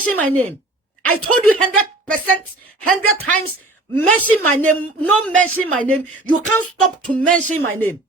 mention my name. I told you 100%, 100 times, mention my name, not mention my name. You can't stop to mention my name.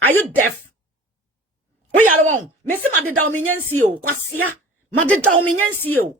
Are you deaf? We are wrong. Messi madeda ominyansi o. Kwasia. Madeda ominyansi o.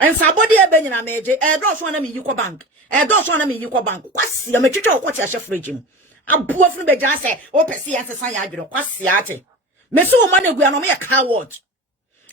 And somebody ebe nyina meje. Don't so na me yikwa bank. Don't so na me yikwa bank. Kwasia me twetwa okwati ahye fridge. Abuo funu beja se o pese yansesan ya adwero. Kwasia ate. Messi wo man egua no me coward.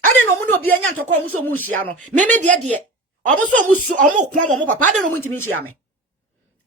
Ade no mu no obi anya ntoko omu so mu hia no. Me de. Omu so mu su omu kwa omu papa. Ade no mu ntimi hia me.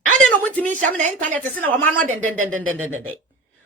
Ade no mu ntimi hia me na internet se na wa man no den.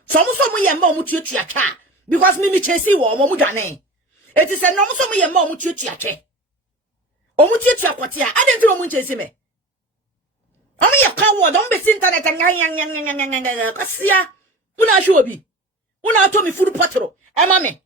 So mu ye mba omu tuatua twa because me chesi wo omu dwane. It is a no so mu ye mba omu tuatua twa. Omu tuatua kwate a ade ntiro mu chesi me. Omu ye kwa wo don be internet yang kasia. Una hwe obi. Una ato me food potro. Ema me.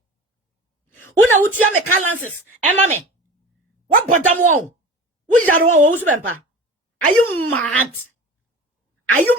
Una utia me calances. Ema me. What bodam wo? Wo jaro wo so bempa. Are you mad? Are you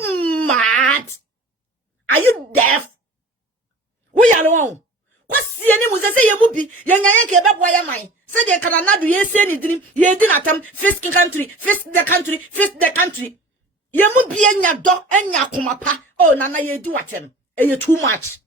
mad? Are you deaf? We are wrong. What see any must say ye mubi, yan ke bebo ya man. Say they can not do ye say any dream, ye did not first country, first the country. Ye mubi enya do enya kumapa. Oh nana ye do atem. E ye too much.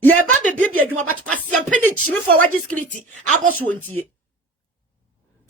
Ye ba be bibia dwuma but kwase am penny chimi for waji security. Abos wontie.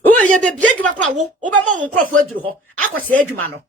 Oh ye be bia dwuma kwa wo, wo be mo wo krofo aduru ho. Akwase adwuma no.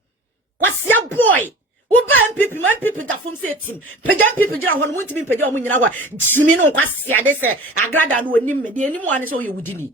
Kwase boy. Uba MPP, man people that from say team. Pejam people jira hono muntimi pejam omu nyina wa. Jimi no kwase ade se agrada no anim me. De anim wan se o ye wudini.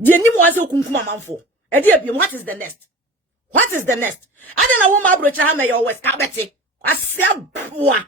De anim wan se okunkuma manfo. E de abiem what is the next? What is the next? Ade na wo ma abrocha ha me your west kabete. Kwase aboa.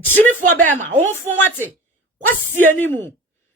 Jimi fo be ma. Onfo wate. Kwase animu.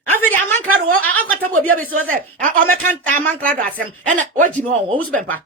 Afi de amankrado akwata bo bia be so se o me kan amankrado asem. Ena o jimi ho wo so bempa.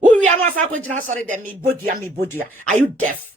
We are not sorry them me bodia. Are you deaf?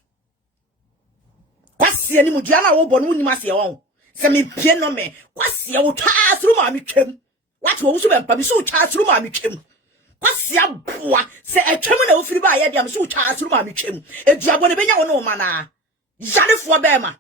Kwasi ani mudiana wo bonu ni mase won. Se me pie no me. Kwasi wo twa asuru ma me twem. What wo so be pa me so twa asuru ma me twem. Kwasi aboa se etwem na wo firi ba ye dia me so twa asuru ma me twem. Eduabo ne benya wo no ma na. Yarefo be ma.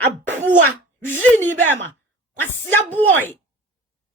Aboa, jini be ma. Kwasi aboy.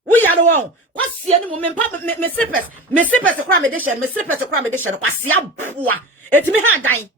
We are the one. Kwasi ani mo me slippers kra me de kwasi aboa etimi ha dan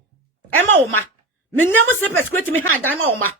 ema wo ma me nemu slippers kra etimi ha dan ma wo ma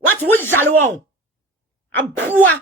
what wo jale won aboa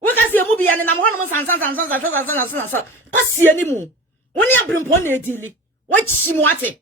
we ka se emu bia ne nam hono sansan kwasi ani mu woni abrempon na edili wo chi mu ate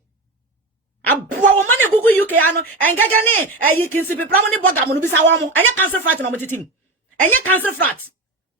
aboa wo ma na gugu UK ano engege ne yi kinsi pepra mo ne boga mo no bisa wo mo anya cancer frat no mo titim anya cancer frat.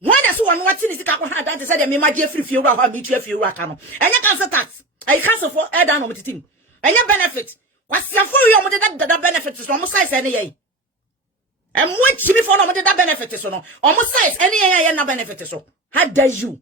When I saw one watching is the car that said, I may my dear free fuel or meet you if you rack. And you cancel tax. I cancel for air down on the team. And your benefit. What's your for your mother that benefit is almost size any. And what she before no that benefit is no. Almost size any benefit is so. How dare you?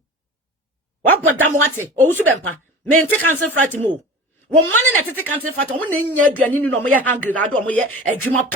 What but damn what it? Oh, Subempa. Men take cancel frat move. One man in a take cancel frat. One in your granny no more hungry. I don't know a dream of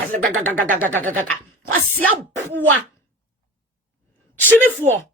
what's your poor? Chimi for.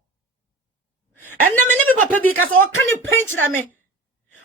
And na me papa bi ka so kan paint na me.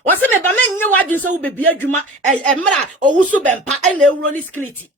Wo se me ba me nye wadu so be bia dwuma emra owusu bempa e na ewuro ni security.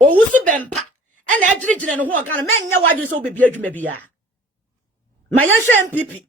Owusu bempa e na agirigire no ho kan me nye wadu so be bia dwuma bia. Ma ye hwe MPP.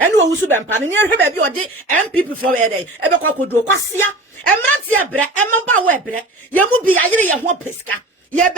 Ene owusu bempa ne hwe ba bi ode MPP for we dey e be kwa kodu kwasia emra tie bre emba wa bre ye mu bi ayire ye ho peska. Ye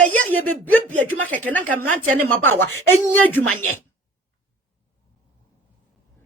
be bia adwuma keke na nka mrante ne mabawa enya adwuma nye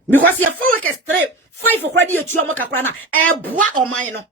because your 4 weeks 5 okradi etu omo kakra na eboa oman no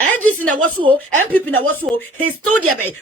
NGC na woso MPP na woso he told you be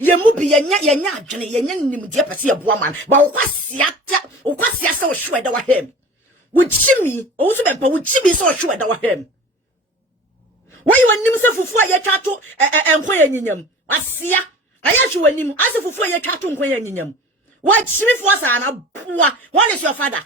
ye mu bi yenya adwene yenya nimdie pese eboa man ba ukwasia se wo hwe da wa hem wo chimi o so bempa wo chimi se wo hwe da wa hem why you nim se fufu aye twato enko ya nyinyam asia aya hwe wanim ase fufu aye twato enko ya nyinyam wa chimi fo sa na boa what is your father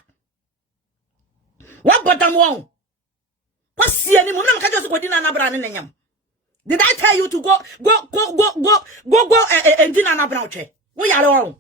what bottom one pasia ni mo na maka so kodi na nabra ne nyam did I tell you to go engine na nabra oche wo yare wo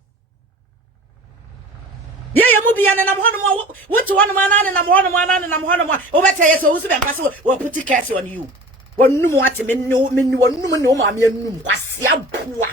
ye mu bia ne nam hono mo what one man na nam hono mo o beta ye so wo so be mpa so wo put curse on you wonum ate me wonum ne o ma me anum kwasia boa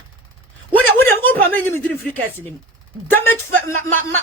wo de opa me nyim diri free curse nim damage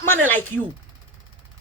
money like you.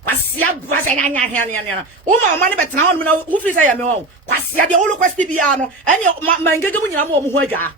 Kwasia brasa nya. O ma money betena on me na wo fi say ya me won. Kwasia de wo lo kwaspi bia no. Ene mangege mu nyina mo ho adwa.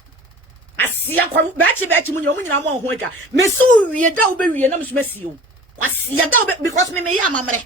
Asia kwa bechi mu nyina mo ho adwa. Me so wie da wo be wie na me so masi o. Kwasia da because me ya amamre.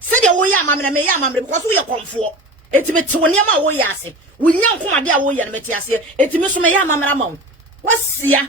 Say de wo ya amamre me ya amamre because wo ye komfo. Eti me te woni ama wo ya ase. Wo nya nkomade a wo ye na me te ase. Eti me so me ya amamra ma wo. Kwasia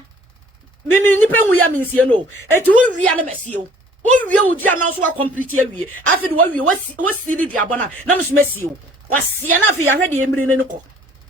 me nipa nwu ya me nsie no. Eti wo wie na masi o. Wo wie wo dia na so wa complete awie. Afi de wo wie wo siri duabo na me so masi o. Kwasia na afi ya hwede emire ne ko.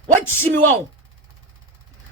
Wa chimi wa o.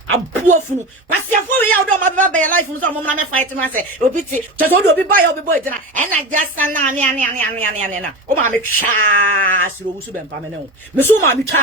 Abuofunu kwasiafo we ya odo ma be life nso mo na me fight ma say obi ti to so obi buy obi boy jina e na just na na o ma me twa siro wusu be mpa me ne o me so ma me twa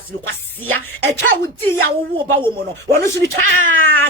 siro kwasia e twa wudi ya wo ba wo mo no wono so ni twa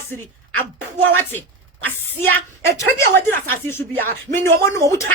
siri abuo wate kwasia e twa bia wadi na sase su bia me ni omo no mo twa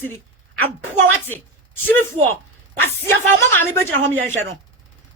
siri abuo wate chimifo kwasia fa mo ma me be jina ho me yenhwe no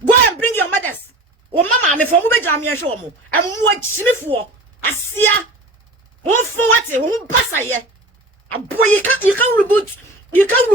go and bring your mothers. O mama me for mu be jam ye hwe omo emu achimifo asia won fo wate won basaye aboy you can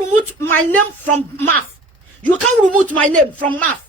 remove my name from mouth. You can remove my name from mouth.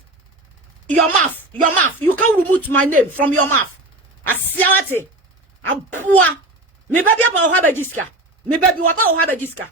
Your mouth you can remove my name from your mouth. Asia wate aboa me baby aba o ha bagiska me baby wa ba o ha bagiska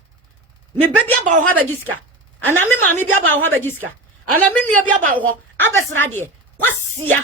me baby aba o ha bagiska ana me ma me bi aba o ha bagiska ana me nua bi aba wo abesra de kwasia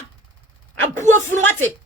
abuofunu wate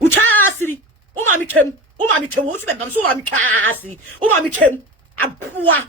ucha asiri o ma me twem wo so bebam so ma me twa asiri o ma me twem aboa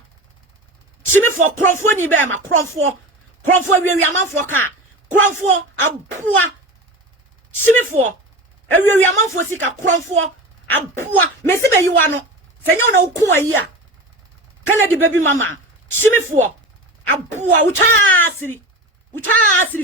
chimifo kronfo ni be ma kronfo awie amanfo ka kronfo aboa chimifo awie amanfo sika kronfo aboa mesi be yiwa no senya na ukun ayi a Kennedy baby mama chimifo aboa ucha asiri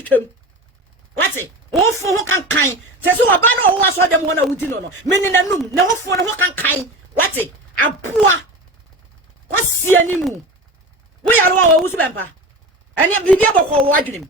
twem wate wo fo ho kankan se so oba na wo aso dem ho na wudi no meni nanum ne ho fo ne ho kankan wate aboa kwasia ni mu wo ya ro wa wo su bempa ene bibia bokọ wo adwenem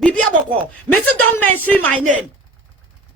bibia bokọ me say don't mention my name.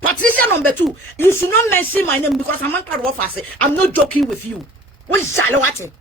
Patricia number 2, you should not mention my name because I'm not part of us. I'm not joking with you. What is that watching?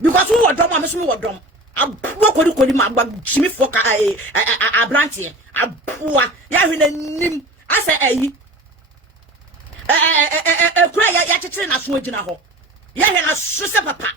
Because we were dumb, I'm assuming we were dumb. I'm poor, my Jimmy Foka, a branch here. I'm poor. Yeah, in a name. I say, a cry, yachitin as we ho. Yeah, and a sister papa.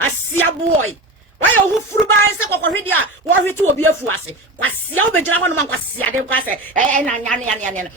I see a boy. Why are you through by a already? What we to be a fussy? Was your Benjamin was said, and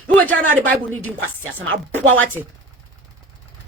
who were the Bible needing questions and a poverty.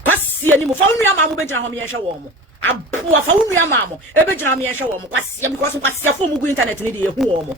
Passi any more found your mamma Benjamin Shawarm. A poor found your mamma, a Benjamin Shawarm, Passia because of Passia for Mugu internet in the home.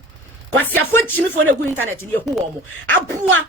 Passia for Jimmy for the good internet in your home. A poor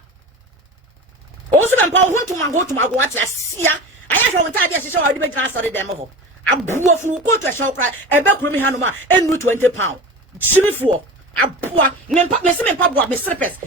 also, I'm going to my watch. I see. I have to tell you, so I didn't answer the demo. A poor fool go to a shop cry, a back room hanuma, and £20. Jimmy for a poor men papa, me slippers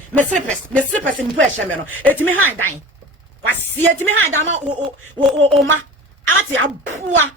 in pressure, man. It's me high dying. Was see it me high down, oh, ma. Ati a poor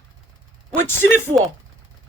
with Jimmy for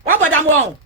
what about them wrong?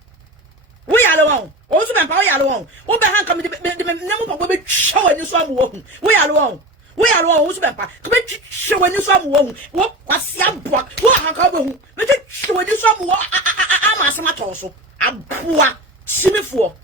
We are alone. Also, my power alone. What behind coming the number will be showing you some walking. We are alone. We are all who's papa. Come show you some one. What was young book? What I come let it show you some more. I'm a samatoso. A poor shimmy for.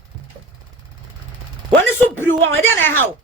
When it's so blue, I don't know how.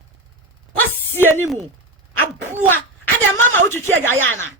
What's the animal? A poor. And their mamma would cheer Diana.